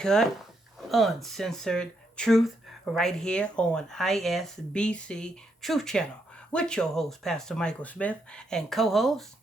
Cut, uncensored truth right here on ISBC Truth Channel with your host, Pastor Michael Smith, and co host,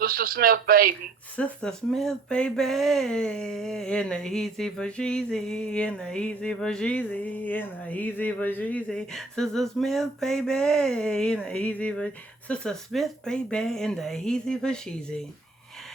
Sister Smith, baby. Sister Smith, baby. In the easy for cheesy, in the easy for cheesy, in the easy for cheesy. Sister Smith, baby. In the easy for Sister Smith, baby. In the easy for cheesy.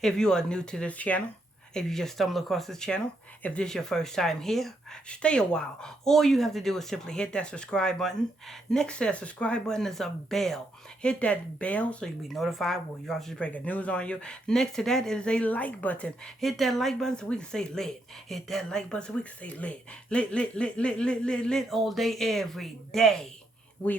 If you are new to this channel, if you just stumble across this channel, if this is your first time here, stay a while. All you have to do is simply hit that subscribe button. Next to that subscribe button is a bell. Hit that bell so you'll be notified when Josh is breaking news on you. Next to that is a like button. Hit that like button so we can say lit. Hit that like button so we can say lit. Lit, lit, lit, lit, lit, lit, lit all day, every day. We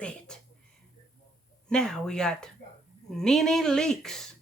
lit. Now we got Nene Leaks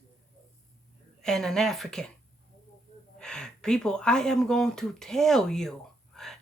and an African. People, I am going to tell you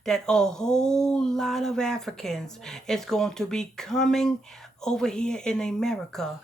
that a whole lot of Africans is going to be coming over here in America,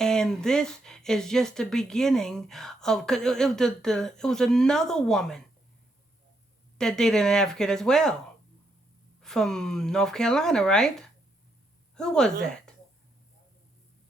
and this is just the beginning of. Cause it was another woman that dated an African as well from North Carolina, right? Who was Hmm. that?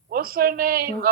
What's her name?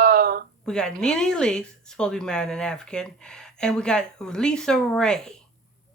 We got Nene Leakes, supposed to be married an African, and we got Lisa Ray.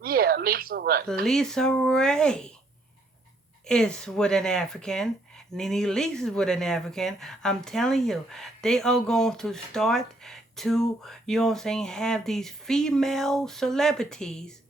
Yeah, Lisa Ray. Lisa Ray is with an African. Nene Leakes is with an African. I'm telling you, they are going to start to, you know what I'm saying, have these female celebrities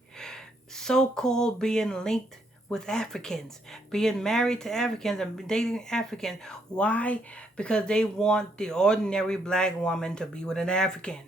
so-called being linked with Africans, being married to Africans and dating Africans. Why? Because they want the ordinary black woman to be with an African.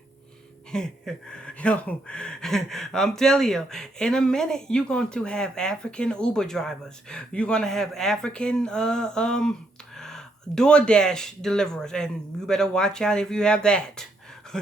Yo, I'm telling you, in a minute you're going to have African Uber drivers. You're going to have African DoorDash deliverers, and you better watch out if you have that.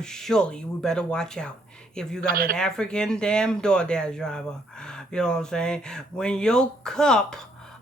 Surely you better watch out if you got an African damn DoorDash driver. You know what I'm saying? When your cup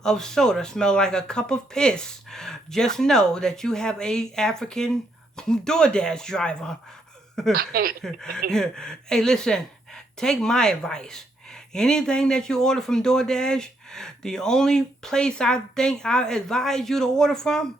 of soda smell like a cup of piss, just know that you have a African DoorDash driver. Hey, listen, take my advice. Anything that you order from DoorDash, the only place I think I advise you to order from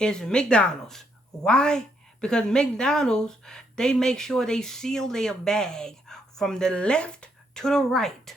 is McDonald's. Why? Because McDonald's, they make sure they seal their bag from the left to the right.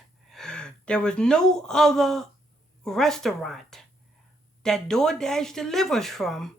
There is no other restaurant that DoorDash delivers from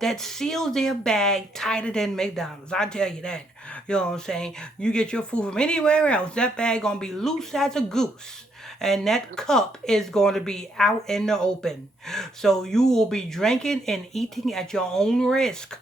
that seals their bag tighter than McDonald's. I tell you that. You know what I'm saying? You get your food from anywhere else, that bag gonna be loose as a goose. And that cup is going to be out in the open. So you will be drinking and eating at your own risk.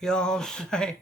You know what I'm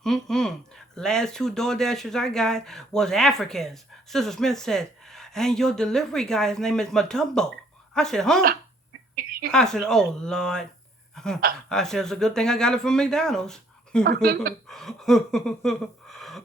saying? Last two door dashers I got was Africans. Sister Smith said, and your delivery guy, his name is Matumbo. I said, huh? I said, "Oh Lord." I said, "It's a good thing I got it from McDonald's."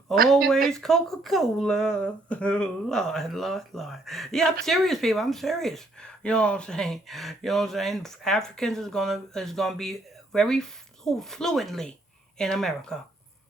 Always Coca-Cola. Lord, Lord, Lord. Yeah, I'm serious, people. I'm serious. You know what I'm saying? You know what I'm saying? Africans is gonna be very fluently in America.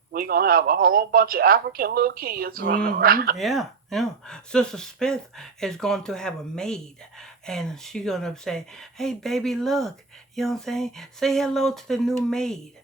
We gonna have a whole bunch of African little kids running around. Yeah, yeah. Sister Smith is going to have a maid, and she's gonna say, "Hey, baby, look." You know what I'm saying? Say hello to the new maid,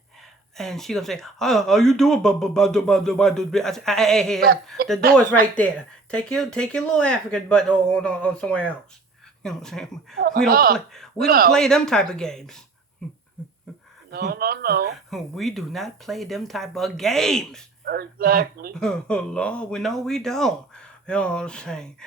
and she gonna say, how you doing?" I say, hey, hey, hey, the door is right there. Take your little African butt on somewhere else. You know what I'm saying? We don't Uh, play we don't no, play them type of games. no, no, no. We do not play them type of games. Exactly. Lord, we know we don't. You know what I'm saying?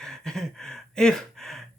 If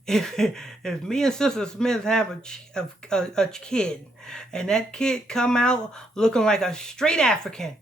if if me and Sister Smith have a kid, and that kid come out looking like a straight African,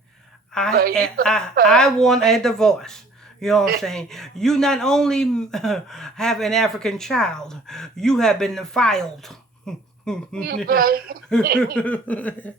But you I want a divorce. You know what I'm saying? You not only have an African child, you have been defiled. you baby.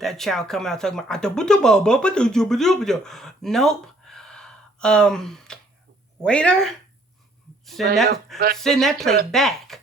That child come out talking about nope. Um, waiter, Later, send that but plate back.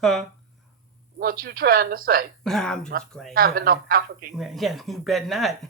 Huh? What you trying to say? I'm just playing. Having no African. Yeah, you bet not,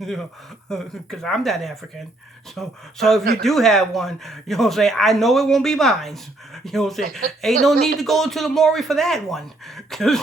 because I'm not African. So if you do have one, you know what I'm saying, I know it won't be mine. You know what I'm saying? Ain't no need to go to the Maury for that one, because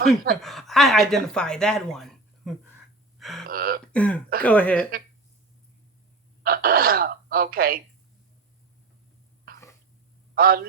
I identify that one. Go ahead. Okay.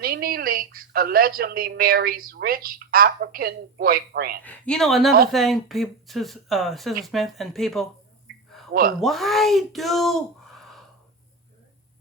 Nene Leakes allegedly marries rich African boyfriend. You know another thing, people, Sister Smith and people, What? why do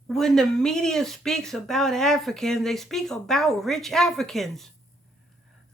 when the media speaks about Africans, they speak about rich Africans?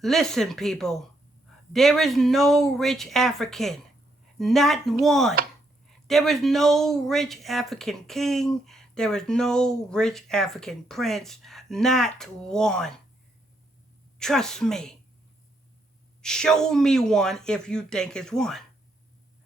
Listen, people, there is no rich African. Not one. There is no rich African king. There is no rich African prince. Not one. Trust me. Show me one if you think it's one.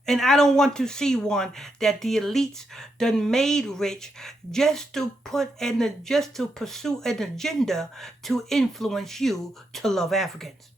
And I don't want to see one that the elites done made rich just to pursue an agenda to influence you to love Africans.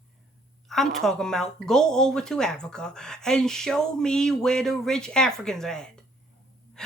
I'm talking about go over to Africa and show me where the rich Africans are at.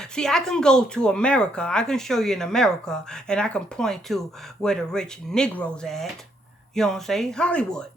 See, I can go to America, I can show you in America, and I can point to where the rich Negroes are at. You know what I'm saying? Hollywood.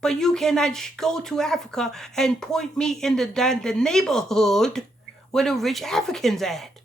But you cannot go to Africa and point me in the neighborhood where the rich Africans are at.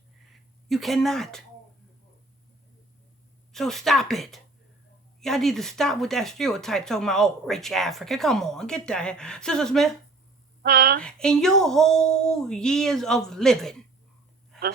You cannot. So stop it. Y'all need to stop with that stereotype talking about, oh, rich Africa. Come on, get that. Sister Smith, in your whole years of living,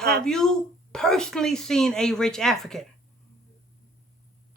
have you personally seen a rich African?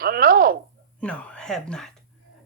No. No, have not.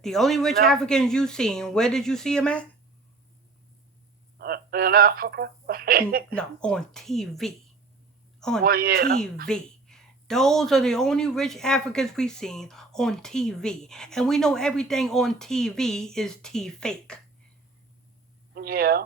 The only rich Africans you've seen, where did you see them at? In Africa? No, on TV. On TV. Those are the only rich Africans we've seen on TV. And we know everything on TV is fake. Yeah.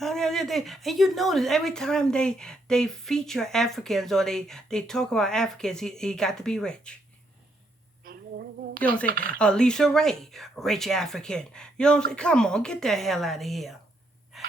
And you notice every time they feature Africans or they talk about Africans, he got to be rich. You know what I'm saying? Lisa Ray, rich African. You know what I'm saying? Come on, get the hell out of here.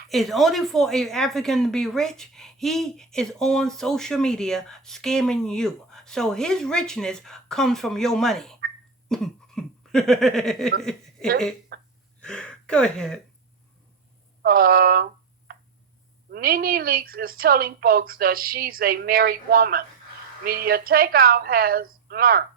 It's only for an African to be rich. He is on social media scamming you. So his richness comes from your money. Go ahead. Nene Leakes is telling folks that she's a married woman. Media Takeout has learned.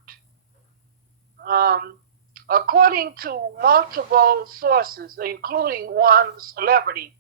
According to multiple sources, including one celebrity,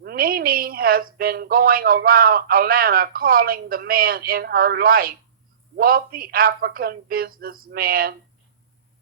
Nene has been going around Atlanta calling the man in her life wealthy African businessman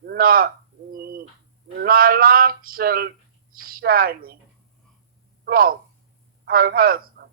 Nalon Shiley Flo, her husband.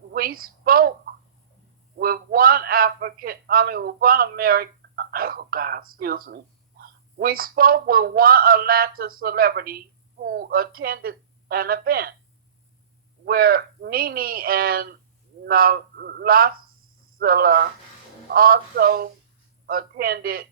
We spoke with one American, oh God, excuse me. We spoke with one Atlanta celebrity who attended an event where Nene and Lasala also attended,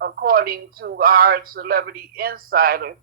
according to our celebrity insider,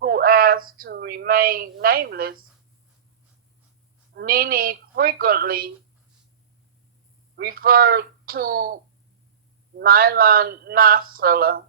who asked to remain nameless. Nene frequently referred to Nylon Nasala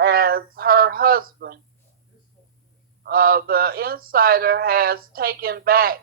as her husband. The insider has taken back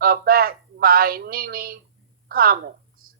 by Nene comments.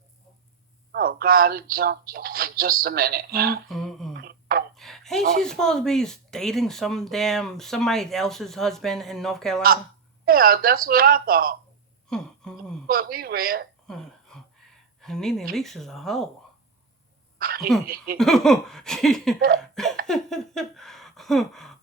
Oh God, it jumped just a minute. Ain't she supposed to be dating somebody else's husband in North Carolina? Yeah, that's what I thought. What we read. Nene Leakes is a hoe.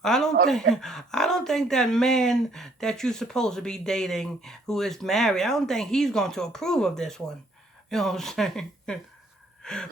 I don't think that man that you're supposed to be dating who is married, I don't think he's going to approve of this one. You know what I'm saying?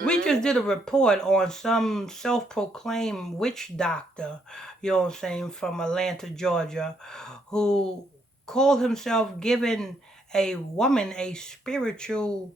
We just did a report on some self-proclaimed witch doctor, you know what I'm saying, from Atlanta, Georgia, who called himself giving a woman a spiritual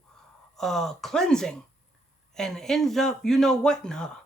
cleansing and ends up, you know what, in her.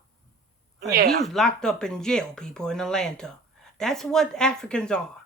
Yeah. He's locked up in jail, people, in Atlanta. That's what Africans are.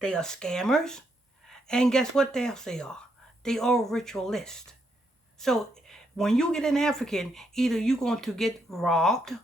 They are scammers. And guess what else they are? They are ritualists. So when you get an African, either you're going to get robbed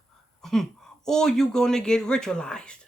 or you're going to get ritualized.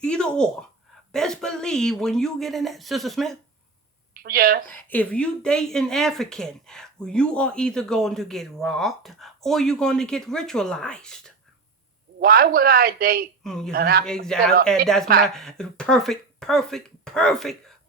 Either or. Best believe when you get in, Sister Smith, Yes. if you date an African, you are either going to get robbed or you're going to get ritualized. Why would I date an African Exactly. or And that's my anybody?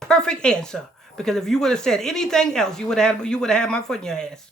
perfect answer. Because if you would have said anything else, you would have had my foot in your ass.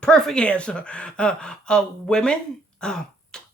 Perfect answer. Women,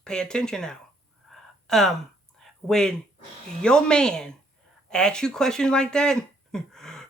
pay attention now. When your man asks you questions like that,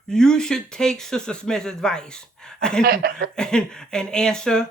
you should take Sister Smith's advice and answer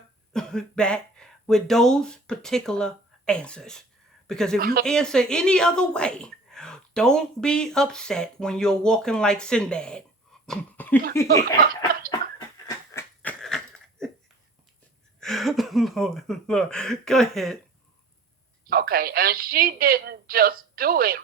back with those particular answers. Because if you answer any other way, don't be upset when you're walking like Sinbad. Lord, go ahead. Okay, and she didn't just do it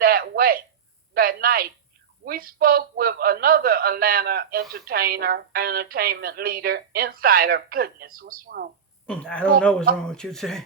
that way, that night. We spoke with another Atlanta entertainment leader, insider. Goodness, what's wrong? I don't know what's wrong with you, say.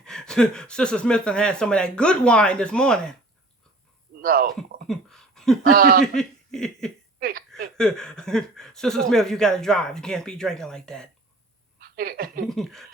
Sister Smith had some of that good wine this morning. No. Sister Smith, you gotta drive. You can't be drinking like that.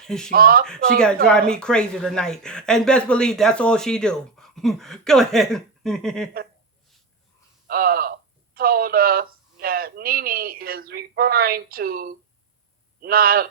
she Also, gotta drive me crazy tonight. And best believe that's all she do. Go ahead. told us that Nene is referring to Nyla.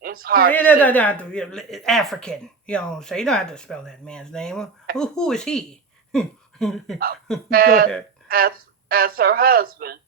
It's hard to say. African. You know what I'm saying? You don't have to spell that man's name. Who is he? Go ahead. As her husband.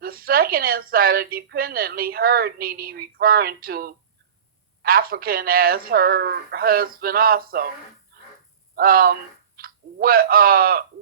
The second insider dependently heard Nene referring to African as her husband also.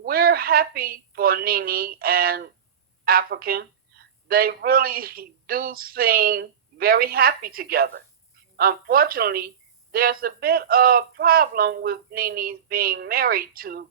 We're happy for Nene and African. They really do seem very happy together. Unfortunately, there's a bit of problem with Nene's being married to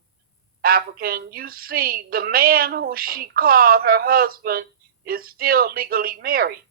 African. You see, the man who she called her husband is still legally married.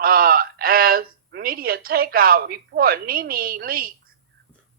As Media Takeout report, Nene Leakes'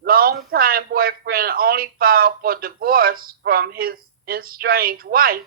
longtime boyfriend only filed for divorce from his estranged wife,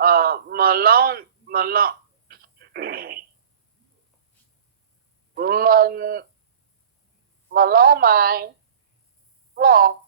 Malone Flaw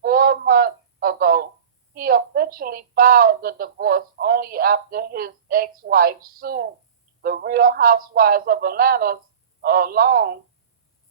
4 months ago. He officially filed the divorce only after his ex-wife sued the Real Housewives of Atlanta alone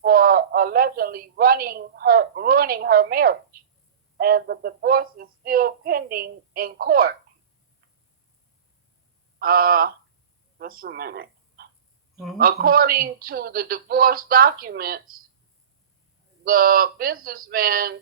for allegedly ruining her marriage, and the divorce is still pending in court. Just a minute. Mm-hmm. According to the divorce documents, the businessman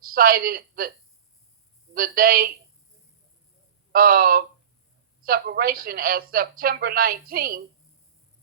cited the date of separation as September 19,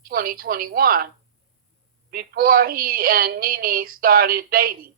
2021, before he and Nene started dating.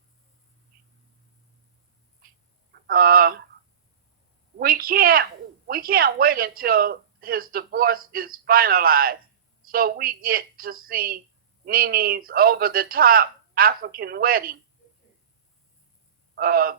We can't wait until his divorce is finalized so we get to see Nene's over-the-top African wedding.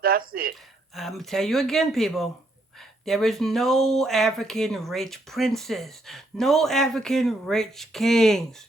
That's it. I'm going to tell you again, people. There is no African rich princes. No African rich kings.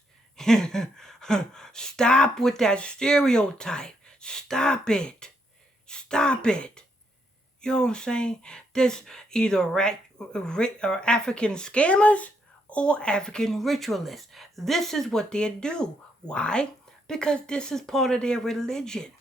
Stop with that stereotype. Stop it. Stop it. You know what I'm saying? There's either African scammers or African ritualists. This is what they do. Why? Because this is part of their religion.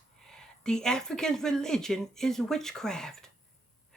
The African's religion is witchcraft.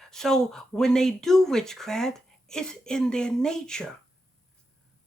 So when they do witchcraft, it's in their nature.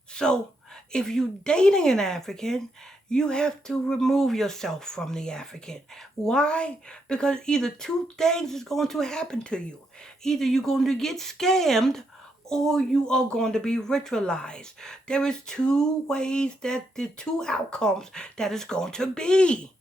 So if you're dating an African, you have to remove yourself from the African. Why? Because either two things is going to happen to you. Either you're going to get scammed or you are going to be ritualized. There is two ways that the two outcomes that is going to be.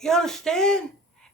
You understand?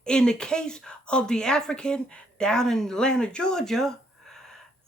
In the case of the African down in Atlanta, Georgia,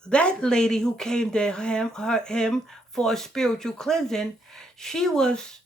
that lady who came to him for a spiritual cleansing, she was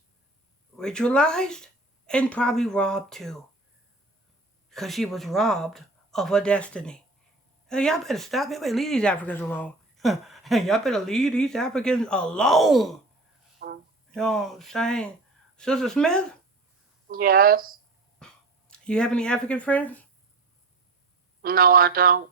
ritualized and probably robbed too. Because she was robbed of her destiny. Hey, y'all better stop. Y'all better leave these Africans alone. Y'all better leave these Africans alone. You know what I'm saying? Sister Smith, Yes. you have any African friends? No, I don't.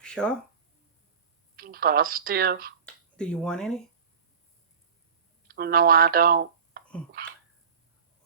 Sure. Positive. Do you want any? No, I don't.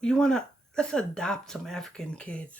You wanna let's adopt some African kids.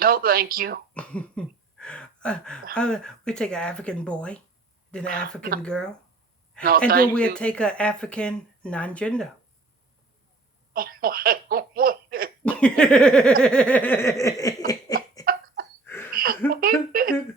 No, thank you. We take an African boy, then an African girl, No, and then thank we'll you. take an African non-gender.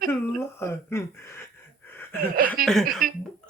Lord.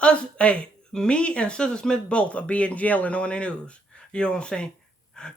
Us, hey, me and Sister Smith both are being jailed and on the news. You know what I'm saying?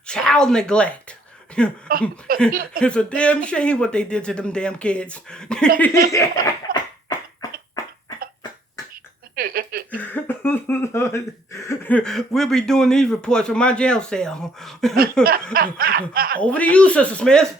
Child neglect. It's a damn shame what they did to them damn kids. We'll be doing these reports from my jail cell. Over to you, Sister Smith.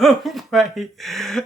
All right.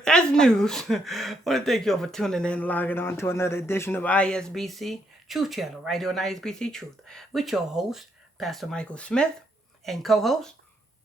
That's news. I want to thank you all for tuning in and logging on to another edition of ISBC Truth Channel, right here on ISBC Truth, with your host, Pastor Michael Smith, and co-host,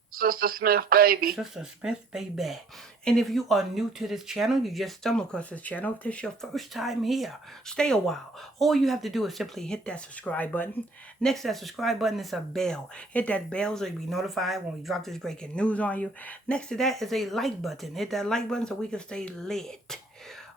Sister Smith, baby. Sister Smith, baby. And if you are new to this channel, you just stumbled across this channel, if this is your first time here, stay a while. All you have to do is simply hit that subscribe button. Next to that subscribe button is a bell. Hit that bell so you'll be notified when we drop this breaking news on you. Next to that is a like button. Hit that like button so we can stay lit.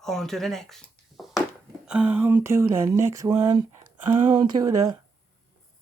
On to the next. On to the next one. On to the